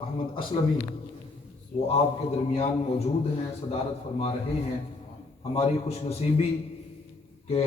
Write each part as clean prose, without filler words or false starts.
احمد اسلمی وہ آپ کے درمیان موجود ہیں، صدارت فرما رہے ہیں۔ ہماری خوش نصیبی کہ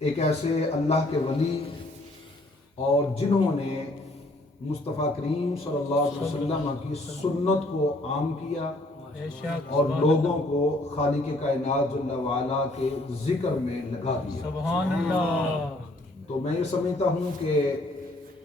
ایک ایسے اللہ کے ولی اور جنہوں نے مصطفیٰ کریم صلی اللہ علیہ وسلم کی سنت کو عام کیا اور لوگوں کو خالق کائنات جل وعلا کے ذکر میں لگا دیا۔ سبحان اللہ۔ تو میں یہ سمجھتا ہوں کہ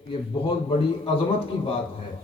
یہ بہت بڑی عظمت کی بات ہے۔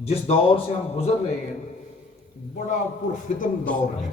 جس دور سے ہم گزر رہے ہیں بڑا پرفتن دور ہے،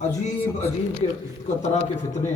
عجیب طرح کے فتنے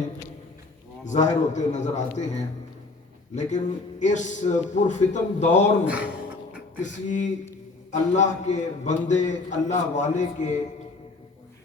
ظاہر ہوتے نظر آتے ہیں، لیکن اس پرفتن دور میں کسی اللہ کے بندے، اللہ والے کے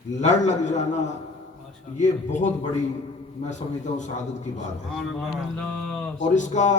لڑ لگ جانا یہ بہت بڑی میں سمجھتا ہوں سعادت کی بات ہے۔ اور اس کا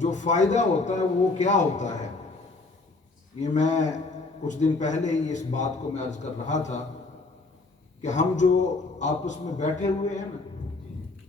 جو فائدہ ہوتا ہے وہ کیا ہوتا ہے، یہ میں کچھ دن پہلے ہی اس بات کو میں عرض کر رہا تھا کہ ہم جو آپس میں بیٹھے ہوئے ہیں نا،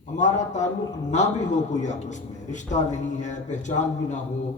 ہمارا تعلق نہ بھی ہو کوئی آپس میں، رشتہ نہیں ہے، پہچان بھی نہ ہو،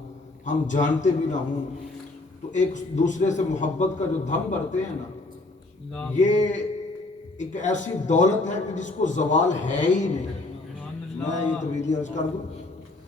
ہم جانتے بھی نہ ہوں، تو ایک دوسرے سے محبت کا جو دھم بھرتے ہیں نا، یہ ایک ایسی دولت ہے کہ جس کو زوال ہے ہی نہیں۔ میں یہ طویلی عرض کر دوں،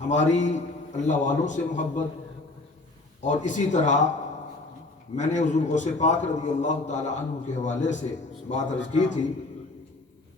ہماری اللہ والوں سے محبت، اور اسی طرح میں نے حضور غوث پاک رضی اللہ تعالی عنہ کے حوالے سے بات عرض کی تھی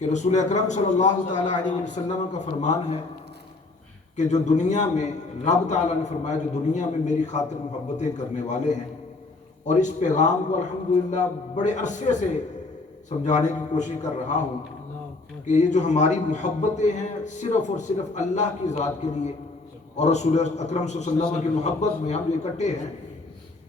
کہ رسول اکرم صلی اللہ تعالی علیہ وسلم کا فرمان ہے کہ جو دنیا میں رب تعالیٰ نے فرمایا جو دنیا میں میری خاطر محبتیں کرنے والے ہیں، اور اس پیغام کو الحمدللہ بڑے عرصے سے سمجھانے کی کوشش کر رہا ہوں کہ یہ جو ہماری محبتیں ہیں صرف اور صرف اللہ کی ذات کے لیے اور رسول اکرم صلی اللہ علیہ وسلم کی محبت میں ہم جو اکٹھے ہیں،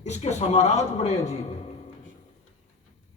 اس کے ثمرات بڑے عجیب ہیں،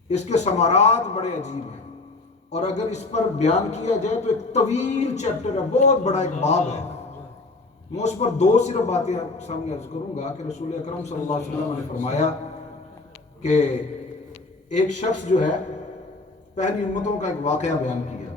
اس کے ثمرات بڑے عجیب ہیں، اور اگر اس پر بیان کیا جائے تو ایک طویل چیپٹر ہے، بہت بڑا ایک باب ہے۔ میں اس پر دو صرف باتیں آپ سامنے عرض کروں گا کہ رسول اکرم صلی اللہ علیہ وسلم نے فرمایا کہ ایک شخص جو ہے پہلی امتوں کا ایک واقعہ بیان کیا،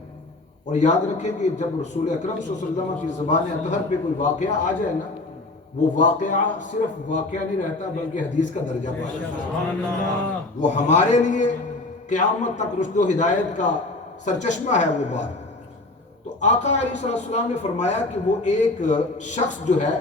اور یاد رکھیں کہ جب رسول اکرم صلی اللہ علیہ وسلم کی زبان اطہر پہ کوئی واقعہ آ جائے نا، وہ واقعہ صرف واقعہ نہیں رہتا بلکہ حدیث کا درجہ پاتا ہے۔ وہ ہمارے لیے قیامت تک رشد و ہدایت کا سرچشمہ ہے وہ بات۔ تو آقا علیہ السلام نے فرمایا کہ وہ ایک شخص جو ہے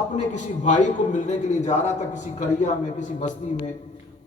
اپنے کسی بھائی کو ملنے کے لیے جا رہا تھا، کسی قریہ میں، کسی بستی میں،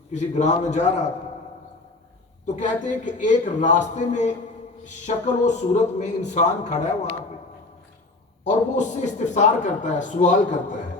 کسی گراں میں جا رہا تھا، تو کہتے ہیں کہ ایک راستے میں شکل و صورت میں انسان کھڑا ہے وہاں پہ، اور وہ اس سے استفسار کرتا ہے، سوال کرتا ہے،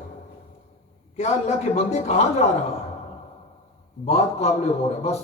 کیا اللہ کے بندے کہاں جا رہا ہے؟ بات قابل غور ہے، بس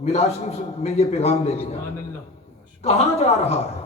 ملا شریف میں یہ پیغام لے کے جا رہا ہے، کہاں جا رہا ہے؟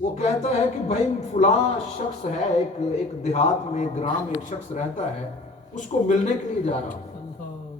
وہ کہتا ہے کہ بھائی فلاں شخص ہے، ایک دیہات میں، ایک گرام میں ایک شخص رہتا ہے، اس کو ملنے کے لیے جا رہا ہوں۔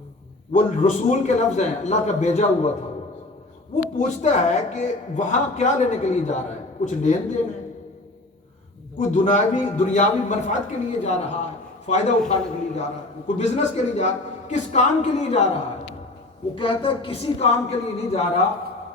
وہ رسول کے لفظ ہیں، اللہ کا بھیجا ہوا تھا۔ وہ پوچھتا ہے کہ وہاں کیا لینے کے لیے جا رہا ہے؟ کچھ لین دین ہے، کوئی دنیاوی منفعت کے لیے جا رہا ہے، فائدہ اٹھانے کے لیے جا رہا ہے، کوئی بزنس کے لیے جا رہا ہے، کس کام کے لیے جا رہا ہے؟ وہ کہتا ہے کسی کام کے لیے نہیں جا رہا،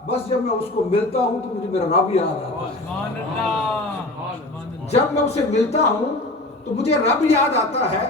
بس جب میں اس کو ملتا ہوں تو مجھے میرا رب یاد آتا ہے۔ جب میں اسے ملتا ہوں تو مجھے رب یاد آتا ہے۔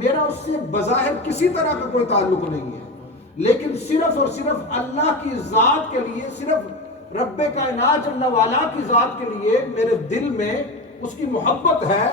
میرا اس سے بظاہر کسی طرح کا کوئی تعلق نہیں ہے، لیکن صرف اور صرف اللہ کی ذات کے لیے، صرف رب کائنات جل وعلا کی ذات کے لیے میرے دل میں اس کی محبت ہے۔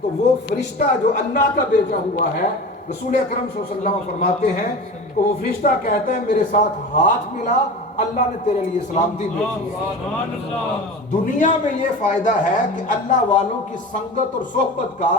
تو وہ فرشتہ جو اللہ کا بھیجا ہوا ہے، رسول اکرم صلی اللہ علیہ وسلم فرماتے ہیں کہ وہ فرشتہ کہتا ہے میرے ساتھ ہاتھ ملا، اللہ نے تیرے لیے سلامتی بھیجی ہے۔ دنیا میں یہ فائدہ ہے کہ اللہ والوں کی سنگت اور صحبت کا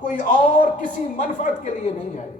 کوئی اور کسی منفعت کے لیے نہیں آئے،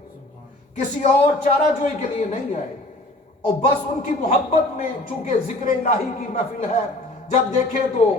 کسی اور چارہ جوئی کے لیے نہیں آئے، اور بس ان کی محبت میں، چونکہ ذکر الہی کی محفل ہے، جب دیکھے تو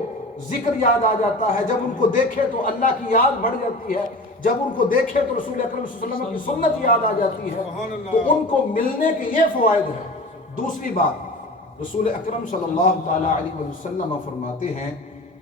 ذکر یاد آ جاتا ہے، جب ان کو دیکھے تو اللہ کی یاد بڑھ جاتی ہے، جب ان کو دیکھے تو رسول اکرم صلی اللہ علیہ وسلم کی سنت یاد آ جاتی ہے، تو ان کو ملنے کے یہ فوائد ہیں۔ دوسری بات، رسول اکرم صلی اللہ تعالی علیہ وسلم فرماتے ہیں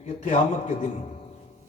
کہ قیامت کے دن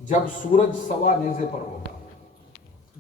جب سورج سوا نیزے پر ہوگا،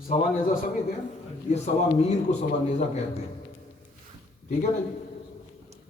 سوا نیزہ سمجھتے ہیں، یہ سوا میل کو سوا نیزہ کہتے ہیں، ٹھیک ہے نا جی؟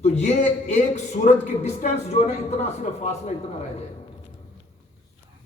تو یہ ایک سورج کی ڈسٹینس جو ہے نا، اتنا صرف فاصلہ اتنا رہ جائے،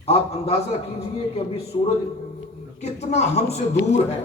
آپ اندازہ کیجئے کہ ابھی سورج کتنا ہم سے دور ہے،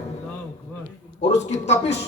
اور اس کی تپش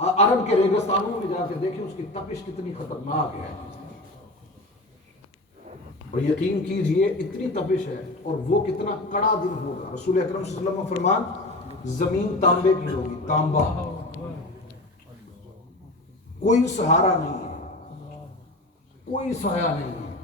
عرب کے ریگستانوں میں جا کے دیکھیں اس کی تپش کتنی خطرناک ہے، اور یقین کیجئے اتنی تپش ہے، اور وہ کتنا کڑا دن ہوگا۔ رسول اکرم صلی اللہ علیہ وسلم فرمان زمین تانبے کی ہوگی، تانبا، کوئی سہارا نہیں ہے، کوئی سایہ نہیں ہے۔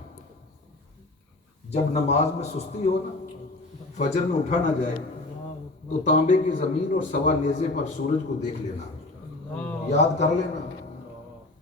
جب نماز میں سستی ہو نا، فجر میں اٹھا نہ جائے، تو تانبے کی زمین اور سوا نیزے پر سورج کو دیکھ لینا، یاد کر لینا۔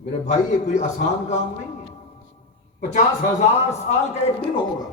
میرے بھائی یہ کوئی آسان کام نہیں ہے، 50,000 سال کا ایک دن ہوگا،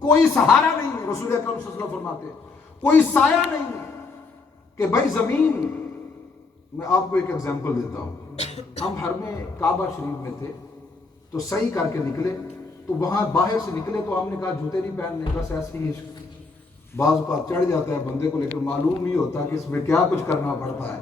کوئی سہارا نہیں ہے۔ رسول اکرم صلی اللہ علیہ وسلم فرماتے ہیں کوئی سایہ نہیں ہے کہ بھائی زمین۔ میں آپ کو ایک ایگزامپل دیتا ہوں، ہم حرم کعبہ شریف میں تھے تو صحیح کر کے نکلے، تو وہاں باہر سے نکلے تو ہم نے کہا جوتے نہیں پہننے، بس ایسے ہی بعض اوقات چڑھ جاتا ہے بندے کو، لیکن معلوم نہیں ہوتا کہ اس میں کیا کچھ کرنا پڑتا ہے۔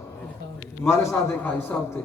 ہمارے ساتھ ایک حاجی صاحب تھے،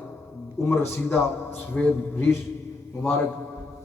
عمر رسیدہ، سفید ریش مبارک،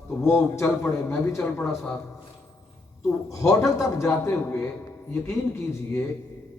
تو وہ چل پڑے، میں بھی چل پڑا ساتھ۔ تو ہوٹل تک جاتے ہوئے یقین کیجئے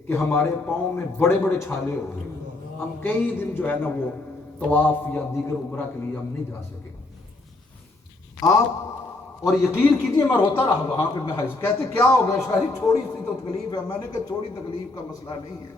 کہ ہمارے پاؤں میں بڑے بڑے چھالے ہو گئے، ہم کئی دن جو ہے نا وہ طواف یا دیگر عمرہ کے لیے ہم نہیں جا سکے۔ آپ اور یقین کیجئے میں روتا رہا وہاں پہ، میں کہتے کیا ہو گیا شاہ جی؟ چھوڑی سی تو تکلیف ہے۔ میں نے کہا چھوڑی تکلیف کا مسئلہ نہیں ہے،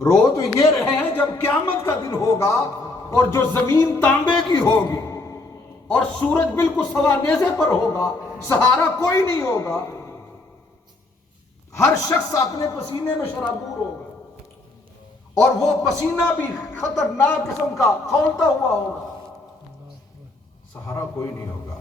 رو تو یہ رہے ہیں جب قیامت کا دن ہوگا اور جو زمین تانبے کی ہوگی اور سورج بالکل سوا نیزے پر ہوگا، سہارا کوئی نہیں ہوگا، ہر شخص اپنے پسینے میں شرابور ہوگا، اور وہ پسینہ بھی خطرناک قسم کا کھولتا ہوا ہوگا، سہارا کوئی نہیں ہوگا۔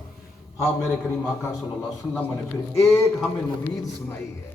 ہاں میرے کریم آقا صلی اللہ علیہ وسلم نے پھر ایک ہمیں نوید سنائی ہے،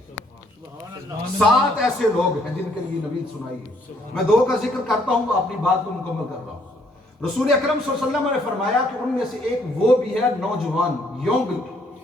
7 ایسے لوگ ہیں جن کے لیے نوید سنائی ہے۔ میں 2 کا ذکر کرتا ہوں، اپنی بات کو مکمل کر رہا ہوں۔ رسول اکرم صلی اللہ علیہ وسلم نے فرمایا کہ ان میں سے ایک وہ بھی ہے نوجوان، یونگ،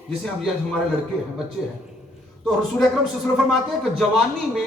جسے ہم یہ ہمارے لڑکے ہیں، بچے ہیں، تو رسول اکرم صلی اللہ علیہ وسلم فرماتے ہیں کہ جوانی میں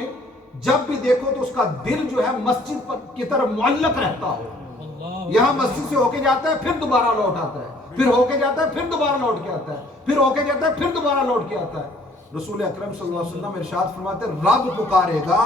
جب بھی دیکھو تو اس کا دل جو ہے مسجد کی طرف معلق رہتا ہو، یہاں مسجد سے ہو کے جاتا ہے پھر دوبارہ لوٹ آتا ہے، پھر ہو کے جاتا ہے پھر دوبارہ لوٹ کے آتا ہے، پھر ہو کے جاتا ہے پھر دوبارہ لوٹ کے آتا ہے۔ رسول اکرم صلی اللہ علیہ وسلم ارشاد فرماتے ہیں رب پکارے گا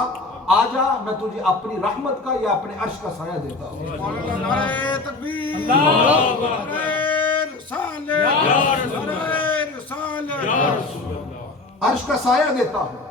آجا میں تجھے اپنی رحمت کا یا اپنے عرش کا سایہ دیتا ہوں۔ نعرہ تکبیر، نعرہ رسالت، نعرہ رسالت، عرش کا سایہ دیتا ہوں۔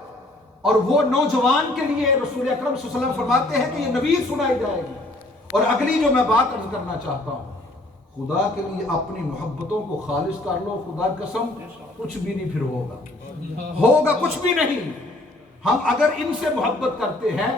اور وہ نوجوان کے لیے رسول اکرم صلی اللہ علیہ وسلم فرماتے ہیں کہ یہ نوید سنائی جائے گی۔ اور اگلی جو میں بات عرض کرنا چاہتا ہوں، خدا کے لیے اپنی محبتوں کو خالص کر لو، خدا قسم کچھ بھی نہیں پھر ہوگا کچھ بھی نہیں۔ ہم اگر ان سے محبت کرتے ہیں،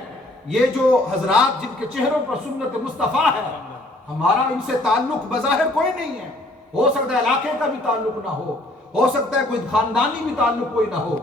یہ جو حضرات جن کے چہروں پر سنت مصطفیٰ ہے، ہمارا ان سے تعلق بظاہر کوئی نہیں ہے، ہو سکتا ہے علاقے کا بھی تعلق نہ ہو سکتا ہے کوئی خاندانی بھی تعلق کوئی نہ ہو،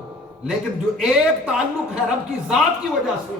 لیکن جو ایک تعلق ہے رب کی ذات کی وجہ سے،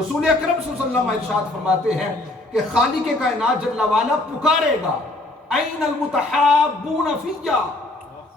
رسول اکرم صلی اللہ علیہ وسلم ارشاد فرماتے ہیں کہ خالق کائنات جل وعلا پکارے گا این المتحابون فیّا،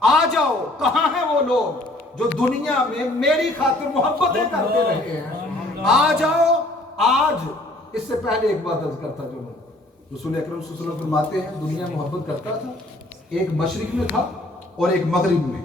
آ جاؤ، کہاں ہیں وہ لوگ جو دنیا میں میری خاطر محبتیں کرتے رہے ہیں، آ جاؤ آج۔ اس سے پہلے ایک بات عرض کرتا جو رسول اکرم صلی اللہ علیہ وسلم فرماتے ہیں دنیا محبت کرتا تھا، ایک مشرق میں تھا اور ایک مغرب میں،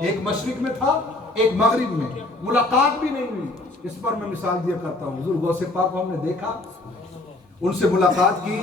ایک مشرق میں تھا ایک مغرب میں، ملاقات بھی نہیں ہوئی۔ اس پر میں مثال دیا کرتا ہوں، حضور غوث پاک کو ہم نے دیکھا، ان سے ملاقات کی،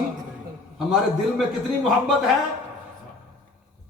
ہمارے دل میں کتنی محبت ہے۔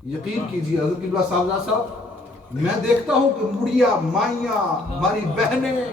یقین کیجیے حضرت قبلہ صاحبزادہ صاحب، میں دیکھتا ہوں کہ مڑیاں مائیاں ہماری بہنیں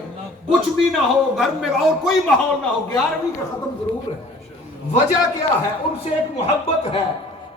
کچھ بھی نہ ہو، گھر میں اور کوئی ماحول نہ ہو، 11ویں کا ختم ضرور ہے، وجہ کیا ہے؟ ان سے ایک محبت ہے،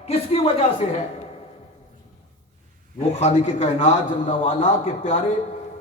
کس کی وجہ سے ہے؟ وہ خالق کائنات جل وعلا کے پیارے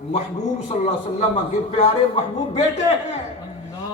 محبوب صلی اللہ علیہ وسلم کے پیارے محبوب بیٹے ہیں،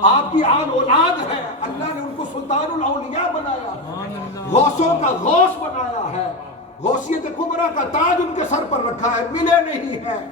آپ کی آل اولاد ہے، اللہ نے ان کو سلطان الاولیاء بنایا ہے، غوثوں کا غوث بنایا ہے، غوثیت کبریٰ کا تاج ان کے سر پر رکھا ہے، ملے نہیں ہیں۔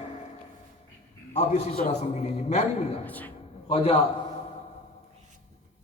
آپ اسی طرح سمجھ لیجیے، میں نہیں ملا، خواجہ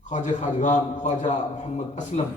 خواجگان خواجہ محمد اسلم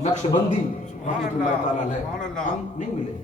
نقشبندی رحمۃ اللہ تعالیٰ علیہ، ہم نہیں ملے،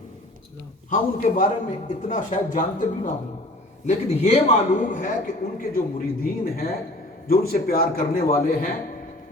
ہم ان کے بارے میں اتنا شاید جانتے بھی نہ ہوں، لیکن یہ معلوم ہے کہ ان کے جو مریدین ہیں، جو ان سے پیار کرنے والے ہیں،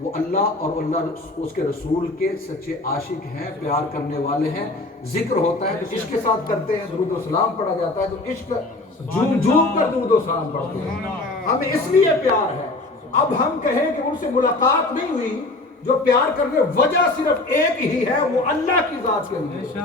وہ اللہ اور اللہ اس کے رسول کے سچے عاشق ہیں، پیار کرنے والے ہیں۔ ذکر ہوتا ہے تو عشق کے ساتھ کرتے ہیں، درود و سلام پڑھا جاتا ہے تو عشق جھوم جھوم کر درود و سلام پڑھتے ہیں. ہمیں اس لیے پیار ہے. اب ہم کہیں کہ ان سے ملاقات نہیں ہوئی، جو پیار کرنے وجہ صرف ایک ہی ہے، وہ اللہ کی ذات کے لیے.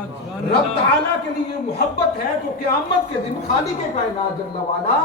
رب تعالیٰ کے لیے محبت ہے تو قیامت کے دن خالق کائنات جل وعلا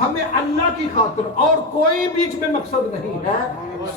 ہمیں اللہ کی خاطر، اور کوئی بیچ میں مقصد نہیں ہے،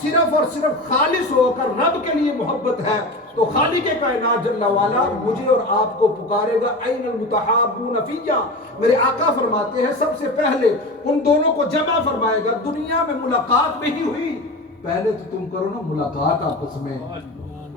صرف اور صرف خالص ہو کر رب کے لیے محبت ہے، تو خالق کائنات جل وعلا مجھے اور آپ کو پکارے گا این المتحابون فیہ. میرے آقا فرماتے ہیں سب سے پہلے ان دونوں کو جمع فرمائے گا. دنیا میں ملاقات نہیں ہوئی، پہلے تو تم کرو نا ملاقات آپس میں،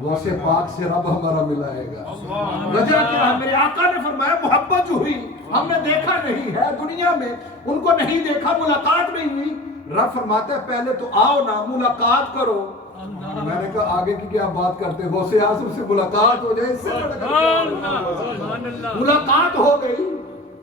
غوث پاک سے رب ہمارا ملائے گا. وجہ کیا ہے؟ میرے آقا نے فرمایا محبت جو ہوئی ہم نے دیکھا نہیں ہے دنیا میں، ان کو نہیں دیکھا، ملاقات نہیں ہوئی. رب فرماتا ہے پہلے تو آؤ نا ملاقات کرو. میں نے کہا آگے کی کیا بات کرتے، غوث اعظم سے ملاقات ہو جائے، اس سے ملاقات ہو گئی،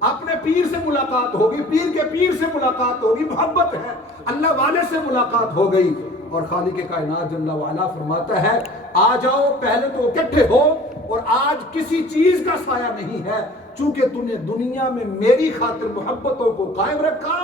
اپنے پیر سے ملاقات ہوگی، پیر کے پیر سے ملاقات ہوگی، محبت ہے، اللہ والے سے ملاقات ہو گئی. اور خالق کائنات جل وعلا فرماتا ہے آ جاؤ، پہلے تو اکٹھے ہو. اور آج کسی چیز کا سایہ نہیں ہے، چونکہ تم نے دنیا میں میری خاطر محبتوں کو قائم رکھا،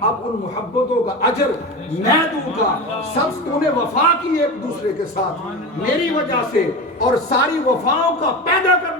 اب ان محبتوں کا اجر میں دوں گا. سب تو نے وفا کی ایک دوسرے کے ساتھ میری وجہ سے، اور ساری وفاؤں کا پیدا کرنے